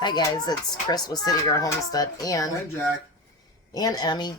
Hi guys, it's Chris with City Girl Homestead And Jack. And Emmy.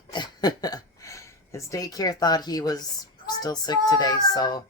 His daycare thought he was still sick today, so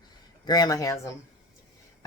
Grandma has him.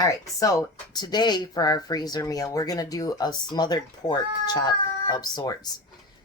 Alright, so today for our freezer meal, we're going to do a smothered pork chop of sorts.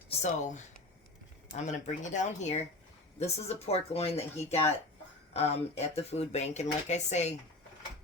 So, I'm going to bring you down here. This is a pork loin that he got at the food bank. And like I say,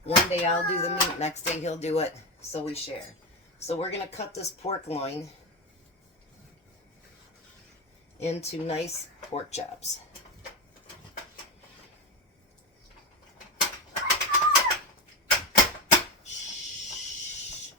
one day I'll do the meat, next day he'll do it, so we share. So we're going to cut this pork loin into nice pork chops. Shh.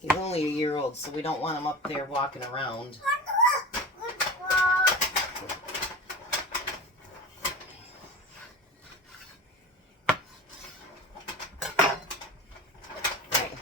He's only a year old, so we don't want him up there walking around.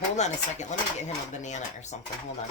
Hold on a second. Let me get him a banana or something. Hold on.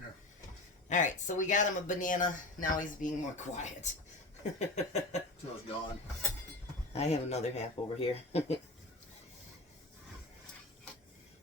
Yeah. Alright, so we got him a banana. Now he's being more quiet. So it's gone. I have another half over here.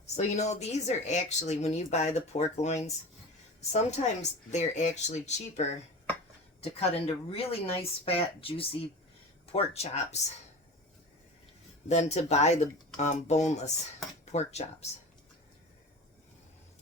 So, you know, these are actually, when you buy the pork loins, sometimes they're actually cheaper to cut into really nice, fat, juicy pork chops than to buy the boneless pork chops.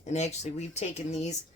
And actually, we've taken these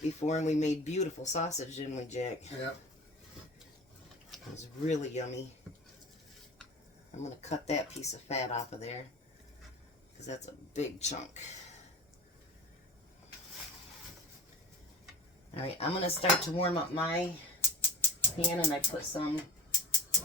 before and we made beautiful sausage, didn't we, Jack? Yeah. It was really yummy. I'm going to cut that piece of fat off of there because that's a big chunk. Alright, I'm going to start to warm up my pan, and I put some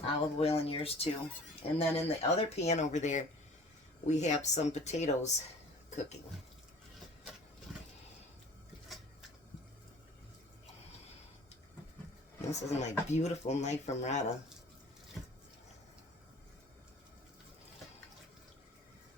olive oil in yours too. And then in the other pan over there, we have some potatoes cooking. This is my beautiful knife from Rada.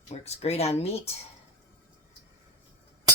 Works great on meat.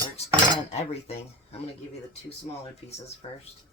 Works great on everything. I'm going to give you the two smaller pieces first.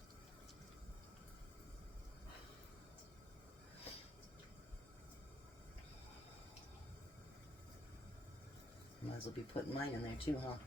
Might as well be putting mine in there too, huh?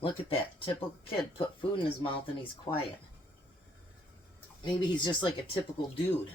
Look at that. Typical kid put food in his mouth and he's quiet. Maybe he's just like a typical dude.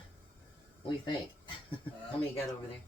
What do you think? How many you got over there?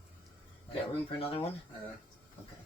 Got room for another one? Okay.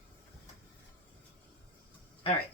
Alright.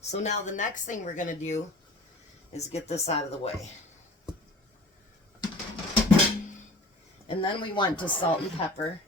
So now the next thing we're going to do is get this out of the way. And then we want to salt and pepper.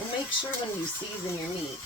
And make sure when you season your meat,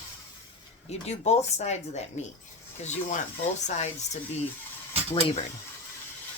you do both sides of that meat, because you want both sides to be flavored.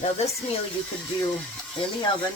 Now this meal you could do in the oven,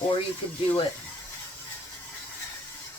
or you could do it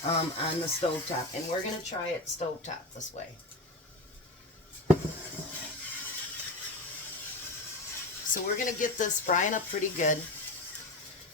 on the stovetop. And we're going to try it stovetop this way. So we're going to get this frying up pretty good,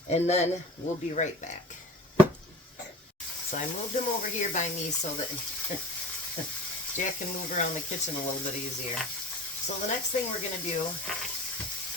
and then we'll be right back. So I moved him over here by me so that Jack can move around the kitchen a little bit easier. So the next thing we're going to do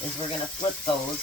is we're going to flip those.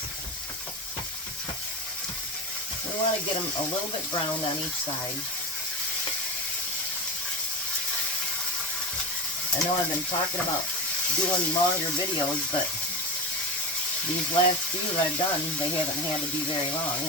We want to get them a little bit browned on each side. I know I've been talking about doing longer videos, but these last few that I've done, they haven't had to be very long.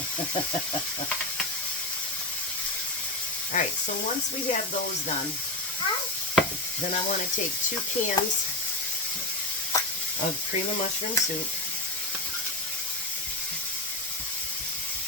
Alright, so once we have those done, then I want to take 2 cans of cream of mushroom soup.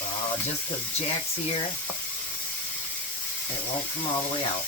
Oh, just because Jack's here, it won't come all the way out.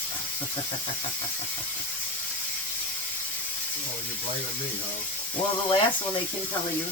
Oh, you're blaming me, huh? Well, the last one, they can tell you,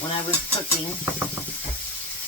when I was cooking,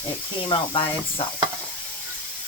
it came out by itself.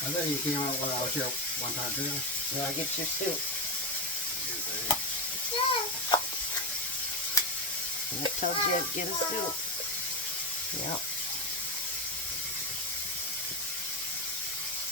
I think you came out when I was here one time too. You want to get your soup? I tell Jed, get a soup. Yep.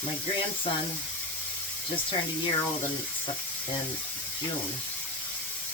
My grandson just turned a year old in June.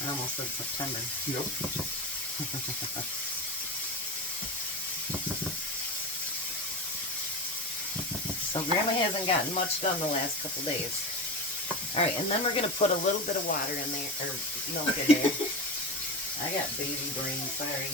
I almost said September. Yep. So Grandma hasn't gotten much done the last couple days. All right, and then we're gonna put a little bit of water in there, or milk in there. I got baby brain, sorry.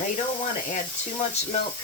Now you don't want to add too much milk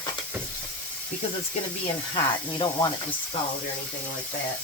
because it's going to be in hot and you don't want it to scald or anything like that.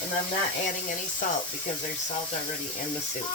And I'm not adding any salt because there's salt already in the soup.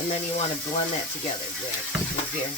And then you want to blend that together. Good. Here.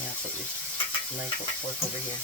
Yeah, put your knife fork over here.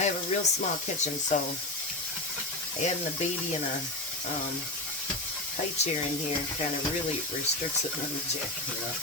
I have a real small kitchen, so adding the baby in a high chair in here kind of really restricts it on the jack. Yeah.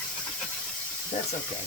That's okay.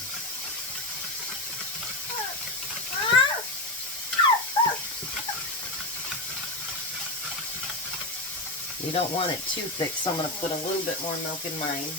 You don't want it too thick, so I'm going to put a little bit more milk in mine.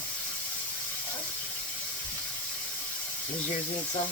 Does yours need some?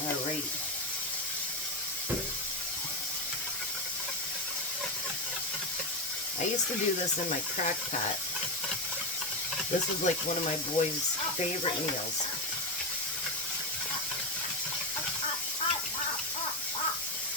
Alright. I used to do this in my crock pot. This was like one of my boys' favorite meals.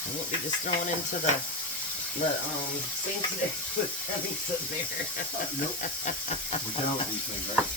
I won't be just throwing into the sink today with Emmy's in there. Nope. We're done with these things, right?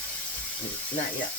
Not yet.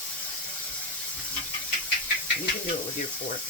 You can do it with your fork.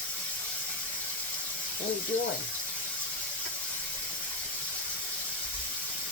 What are you doing?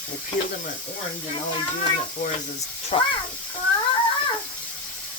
I peeled him an orange and all he's using it for is his truck.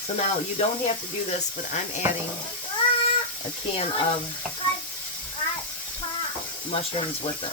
So now you don't have to do this, but I'm adding a can of mushrooms with it.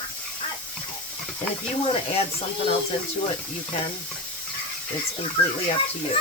And if you want to add something else into it, you can. It's completely up to you.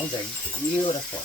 Oh, they're beautiful.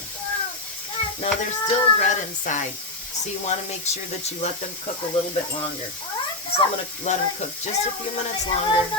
Now they're still red inside, so you want to make sure that you let them cook a little bit longer. So I'm going to let them cook just a few minutes longer,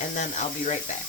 and then I'll be right back.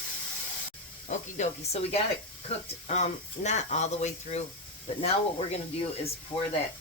Okie dokie, so we got it cooked, not all the way through, but now what we're going to do is pour that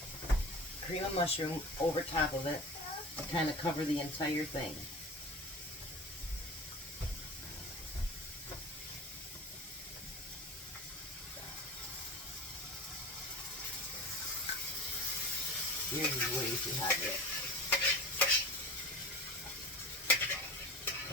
cream of mushroom over top of it to kind of cover the entire thing. Yours is way too hot, Rick.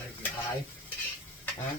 Way too high? Huh?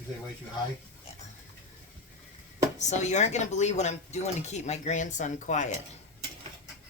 Is it way too high? Yeah. So you aren't going to believe what I'm doing to keep my grandson quiet.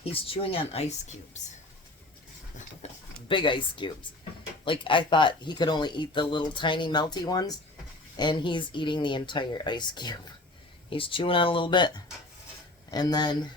He's chewing on ice cubes. Big ice cubes. Like, I thought he could only eat the little tiny melty ones, and he's eating the entire ice cube. He's chewing on a little bit, and then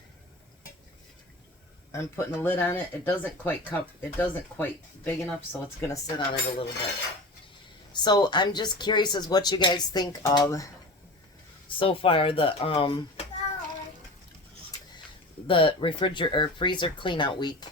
I'm putting a lid on it. It doesn't quite big enough, so it's gonna sit on it a little bit. So I'm just curious as what you guys think of so far the refrigerator or freezer clean out week.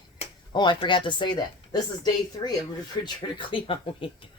Oh, I forgot to say that. This is day 3 of refrigerator clean out week.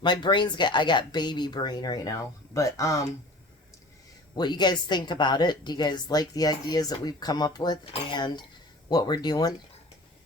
My I got baby brain right now. But what you guys think about it? Do you guys like the ideas that we've come up with and what we're doing?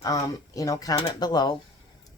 You know, comment below.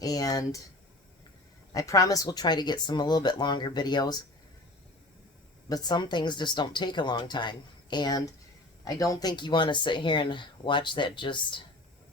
And I promise we'll try to get some a little bit longer videos. But some things just don't take a long time. And I don't think you want to sit here and watch that just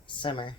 simmer.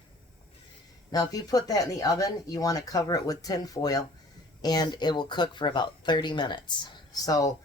Now, if you put that in the oven, you want to cover it with tin foil, and it will cook for about 30 minutes. So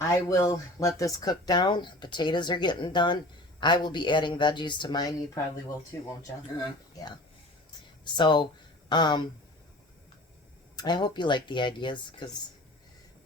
I will let this cook down. Potatoes are getting done. I will be adding veggies to mine. You probably will too, won't you? Yeah. Yeah. So, I hope you like the ideas, because,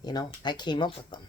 you know, I came up with them.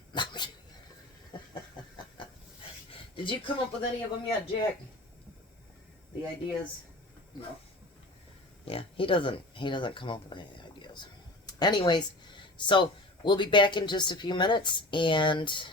Did you come up with any of them yet, Jack? The ideas? No. Yeah, he doesn't come up with any ideas. Anyways, so we'll be back in just a few minutes, and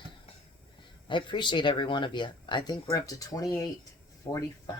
I appreciate every one of you. I think we're up to 28 45.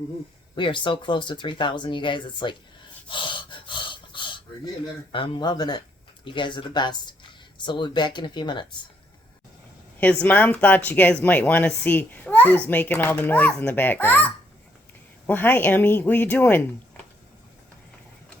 Mm-hmm. We are so close to 3,000, you guys. It's like, We're getting there. I'm loving it. You guys are the best. So we'll be back in a few minutes. His mom thought you guys might want to see who's making all the noise in the background. Well, hi, Emmy. What are you doing?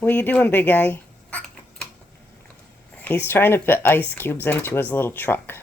What are you doing, big guy? He's trying to fit ice cubes into his little truck.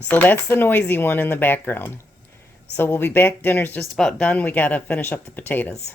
So that's the noisy one in the background. So we'll be back. Dinner's just about done. We got to finish up the potatoes.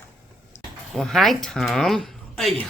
Well, hi, Tom. Hey.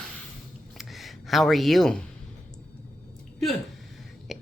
How are you? Good.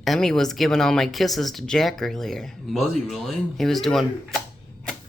Emmy was giving all my kisses to Jack earlier. Was he really? He was doing...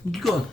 Keep going.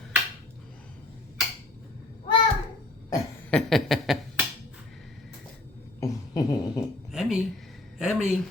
Emmy. Emmy.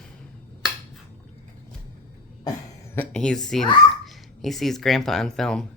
He sees Grandpa on film.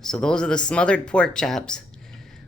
So those are the smothered pork chops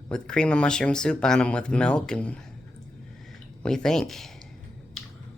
with cream of mushroom soup on them with milk, and we think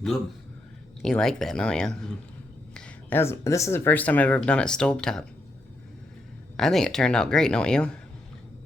Good. you like that, don't you? This is the first time I've ever done it stovetop. I think it turned out great, don't you?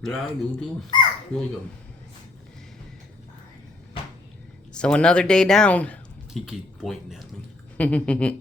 Yeah, I do too. Really good. So another day down. He keeps pointing at me.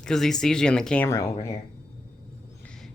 Because he sees you in the camera over here.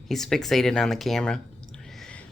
He's fixated on the camera.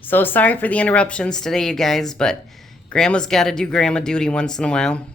So sorry for the interruptions today, you guys, but Grandma's got to do grandma duty once in a while.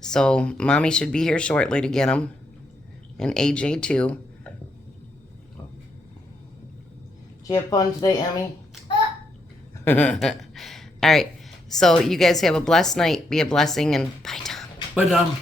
So Mommy should be here shortly to get him. And AJ too. Did you have fun today, Emmy? All right. So you guys have a blessed night. Be a blessing, and bye, Tom. Bye, Tom.